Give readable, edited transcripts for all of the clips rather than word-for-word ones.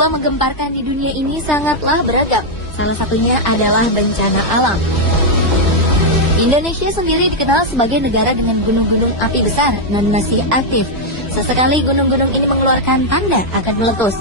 Peristiwa menggemparkan di dunia ini sangatlah beragam. Salah satunya adalah bencana alam. Indonesia sendiri dikenal sebagai negara dengan gunung-gunung api besar dan masih aktif. Sesekali gunung-gunung ini mengeluarkan tanda akan meletus.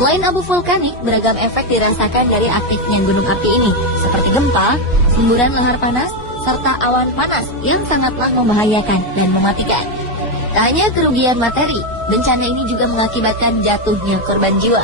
Selain abu vulkanik, beragam efek dirasakan dari aktifnya gunung api ini, seperti gempa, semburan lahar panas, serta awan panas yang sangatlah membahayakan dan mematikan. Tak hanya kerugian materi, bencana ini juga mengakibatkan jatuhnya korban jiwa.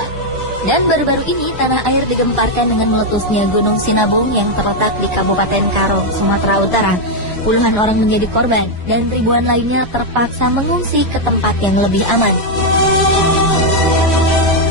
Dan baru-baru ini tanah air digemparkan dengan meletusnya Gunung Sinabung yang terletak di Kabupaten Karo, Sumatera Utara. Puluhan orang menjadi korban dan ribuan lainnya terpaksa mengungsi ke tempat yang lebih aman.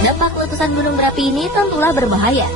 Dampak letusan gunung berapi ini tentulah berbahaya.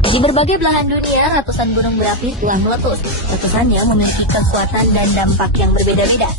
Di berbagai belahan dunia, ratusan gunung berapi telah meletus. Letusannya memiliki kekuatan dan dampak yang berbeda-beda.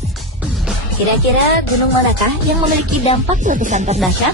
Kira-kira gunung manakah yang memiliki dampak letusan terdahsyat?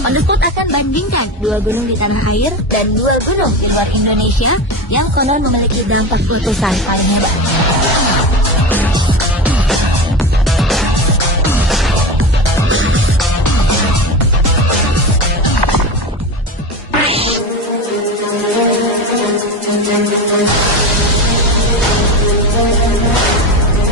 Pandespot akan bandingkan 2 gunung di tanah air dan 2 gunung di luar Indonesia yang konon memiliki dampak letusan paling hebat.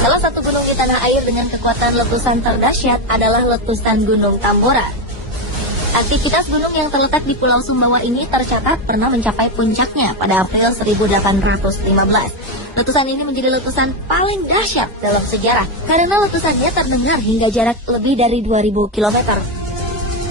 Salah satu gunung di tanah air dengan kekuatan letusan terdahsyat adalah letusan Gunung Tambora. Aktivitas gunung yang terletak di Pulau Sumbawa ini tercatat pernah mencapai puncaknya pada April 1815. Letusan ini menjadi letusan paling dahsyat dalam sejarah karena letusannya terdengar hingga jarak lebih dari 2000 km.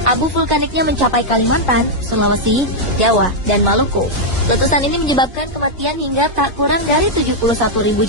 Abu vulkaniknya mencapai Kalimantan, Sulawesi, Jawa, dan Maluku. Letusan ini menyebabkan kematian hingga tak kurang dari 71.000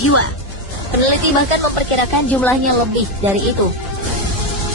jiwa. Peneliti bahkan memperkirakan jumlahnya lebih dari itu.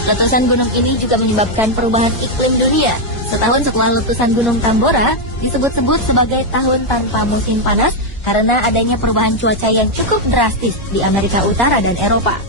Letusan gunung ini juga menyebabkan perubahan iklim dunia. Setahun setelah letusan Gunung Tambora, disebut-sebut sebagai tahun tanpa musim panas karena adanya perubahan cuaca yang cukup drastis di Amerika Utara dan Eropa.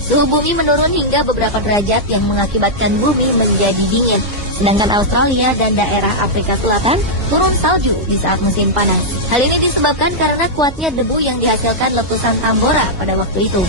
Suhu bumi menurun hingga beberapa derajat yang mengakibatkan bumi menjadi dingin. Sedangkan Australia dan daerah Afrika Selatan turun salju di saat musim panas. Hal ini disebabkan karena kuatnya debu yang dihasilkan letusan Tambora pada waktu itu.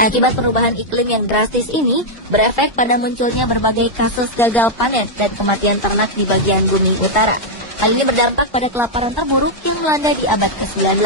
Akibat perubahan iklim yang drastis ini, berefek pada munculnya berbagai kasus gagal panen dan kematian ternak di bagian bumi utara. Hal ini berdampak pada kelaparan terburuk yang melanda di abad ke-19.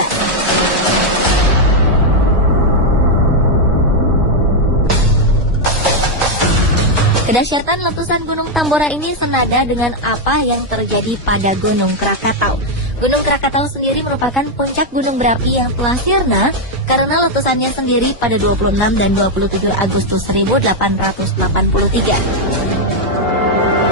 Kedahsyatan letusan Gunung Tambora ini senada dengan apa yang terjadi pada Gunung Krakatau. Gunung Krakatau sendiri merupakan puncak gunung berapi yang telah sirna karena letusannya sendiri pada 26 dan 27 Agustus 1883.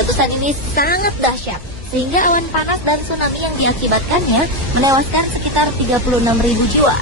Letusan ini sangat dahsyat, sehingga awan panas dan tsunami yang diakibatkannya menewaskan sekitar 36.000 jiwa.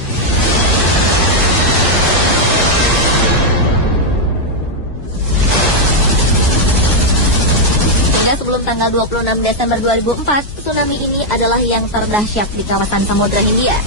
Hingga sebelum tanggal 26 Desember 2004, tsunami ini adalah yang terdahsyat di kawasan Samudra Hindia.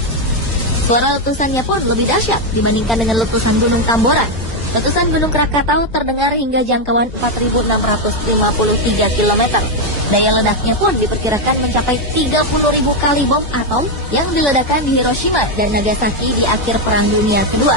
Suara letusannya pun lebih dahsyat dibandingkan dengan letusan Gunung Tambora. Letusan Gunung Krakatau terdengar hingga jangkauan 4.653 km. Daya ledaknya pun diperkirakan mencapai 30.000 kali bom atom yang diledakkan di Hiroshima dan Nagasaki di akhir Perang Dunia Kedua.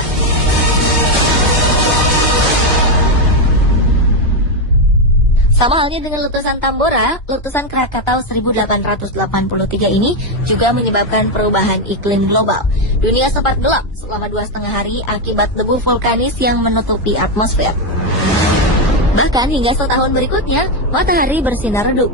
Sama halnya dengan letusan Tambora, letusan Krakatau 1883 ini juga menyebabkan perubahan iklim global. Dunia sempat gelap selama 2,5 hari akibat debu vulkanis yang menutupi atmosfer. Bahkan hingga setahun berikutnya, matahari bersinar redup.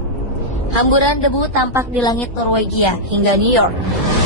Hamburan debu tampak di langit Norwegia hingga New York.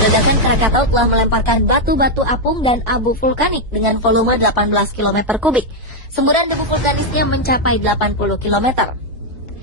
Ledakan Krakatau telah melemparkan batu-batu apung dan abu vulkanik dengan volume 18 km kubik. Semburan debu vulkanisnya mencapai 80 km.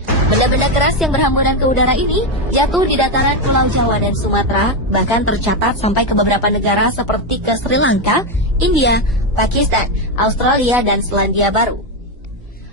Benda-benda keras yang berhamburan ke udara ini jatuh di dataran Pulau Jawa dan Sumatera, bahkan tercatat sampai ke beberapa negara seperti ke Sri Lanka, India, Pakistan, Australia, dan Selandia Baru.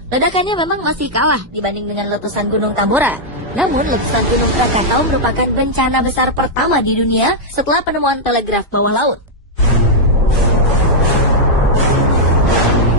Ledakannya memang masih kalah dibanding dengan letusan Gunung Tambora. Namun, letusan Gunung Krakatau merupakan bencana besar pertama di dunia setelah penemuan telegraf bawah laut.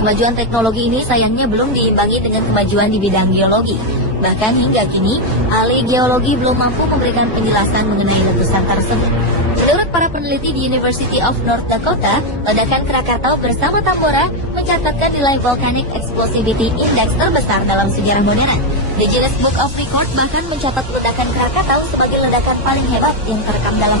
Kemajuan teknologi ini sayangnya belum diimbangi dengan kemajuan di bidang geologi. Bahkan hingga kini, ahli geologi belum mampu memberikan penjelasan mengenai letusan tersebut. Menurut para peneliti di University of North Dakota, ledakan Krakatau bersama Tambora mencatatkan nilai Volcanic Explosivity Index terbesar dalam sejarah modern. The Guinness Book of Record bahkan mencatat ledakan Krakatau sebagai ledakan paling hebat yang terekam dalam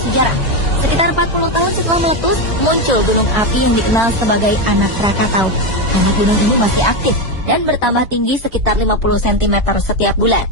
sejarah. Sekitar 40 tahun setelah meletus, muncul gunung api yang dikenal sebagai Anak Krakatau. Karena gunung ini masih aktif dan bertambah tinggi sekitar 50 cm setiap bulan.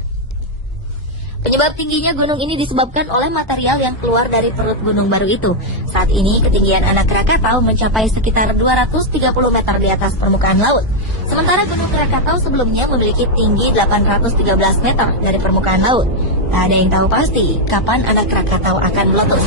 Penyebab tingginya gunung ini disebabkan oleh material yang keluar dari perut gunung baru itu. Saat ini ketinggian Anak Krakatau mencapai sekitar 230 meter di atas permukaan laut. Sementara Gunung Krakatau sebelumnya memiliki tinggi 813 meter dari permukaan laut. Tak ada yang tahu pasti kapan Anak Krakatau akan meletus.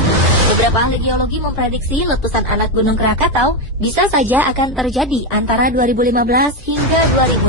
Beberapa ahli geologi memprediksi letusan anak Gunung Krakatau bisa saja akan terjadi antara 2015 hingga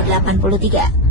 2083.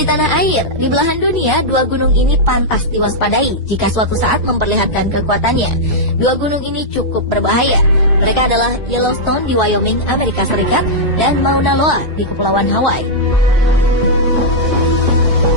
Di tanah air, di belahan dunia, dua gunung ini pantas diwaspadai jika suatu saat memperlihatkan kekuatannya. Dua gunung ini cukup berbahaya. Mereka adalah Yellowstone di Wyoming, Amerika Serikat, dan Mauna Loa di Kepulauan Hawaii.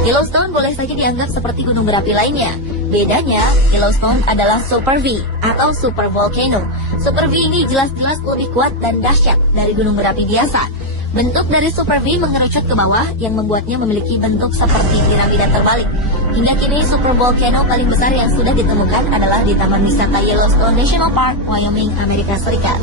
Yellowstone boleh saja dianggap seperti gunung berapi lainnya. Bedanya, Yellowstone adalah Super V atau Super Volcano. Super V ini jelas-jelas lebih kuat dan dahsyat dari gunung berapi biasa. Bentuk dari Super V mengerucut ke bawah yang membuatnya memiliki bentuk seperti piramida terbalik. Hingga kini Super Volcano paling besar yang sudah ditemukan adalah di Taman Wisata Yellowstone National Park, Wyoming, Amerika Serikat.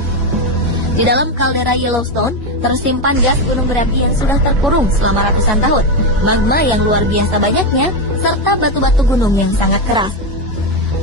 Di dalam kaldera Yellowstone tersimpan gas gunung berapi yang sudah terkurung selama ratusan tahun, magma yang luar biasa banyaknya, serta batu-batu gunung yang sangat keras.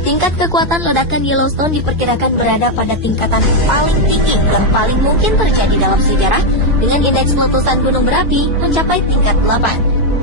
Tingkat kekuatan ledakan Yellowstone diperkirakan berada pada tingkatan paling tinggi yang paling mungkin terjadi dalam sejarah, dengan indeks letusan gunung berapi mencapai tingkat 8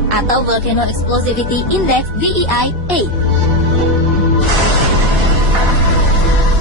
atau Volcano Explosivity Index VEI 8.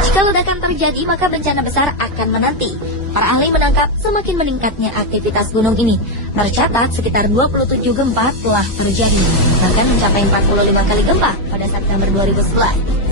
Jika ledakan terjadi, maka bencana besar akan menanti. Para ahli menangkap semakin meningkatnya aktivitas gunung ini. Tercatat sekitar 27 gempa telah terjadi, bahkan mencapai 45 kali gempa pada September 2011.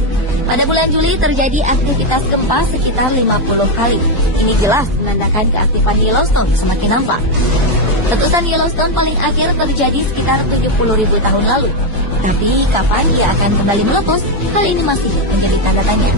Pada bulan Juli terjadi aktivitas gempa sekitar 50 kali. Ini jelas menandakan keaktifan Yellowstone semakin nampak. Letusan Yellowstone paling akhir terjadi sekitar 70.000 tahun lalu. Tapi kapan ia akan kembali meletus? Hal ini masih menjadi tanda tanya.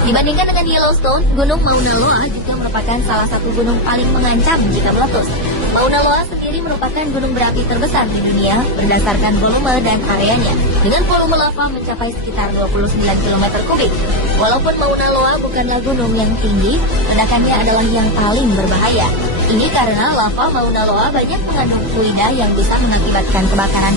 Dibandingkan dengan Yellowstone, Gunung Mauna Loa juga merupakan salah satu gunung paling mengancam jika meletus. Mauna Loa sendiri merupakan gunung berapi terbesar di dunia berdasarkan volume dan areanya, dengan volume lava mencapai sekitar 29 km kubik. Walaupun Mauna Loa bukanlah gunung yang tinggi, ledakannya adalah yang paling berbahaya. Ini karena lava Mauna Loa banyak mengandung fluida yang bisa mengakibatkan kebakaran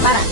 parah.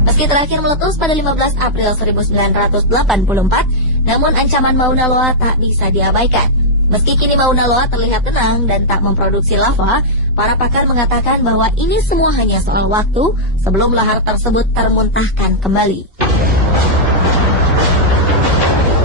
Meski terakhir meletus pada 15 April 1984, namun ancaman Mauna Loa tak bisa diabaikan. Meski kini Mauna Loa terlihat tenang dan tak memproduksi lava, para pakar mengatakan bahwa ini semua hanya soal waktu sebelum lahar tersebut termuntahkan kembali.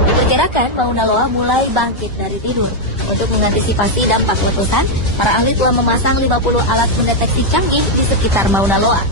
Diperkirakan Mauna Loa mulai bangkit dari tidur. Untuk mengantisipasi dampak letusan, para ahli telah memasang 50 alat mendeteksi canggih di sekitar Mauna Loa.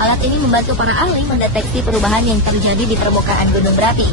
Alat ini membantu para ahli mendeteksi perubahan yang terjadi di permukaan gunung berapi.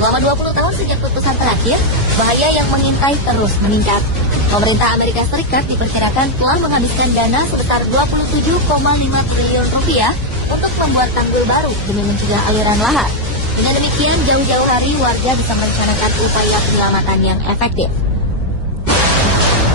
Selama 20 tahun sejak letusan terakhir, bahaya yang mengintai terus meningkat. Pemerintah Amerika Serikat diperkirakan telah menghabiskan dana sebesar 27,5 triliun rupiah untuk membuat tanggul baru demi mencegah aliran lahar. Dengan demikian, jauh-jauh hari warga bisa merencanakan upaya penyelamatan yang efektif.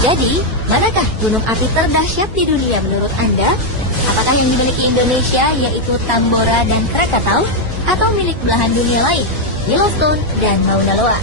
Jadi, manakah gunung api terdahsyat di dunia menurut Anda? Apakah yang dimiliki Indonesia yaitu Tambora dan Krakatau, atau milik belahan dunia lain, Yellowstone dan Mauna Loa?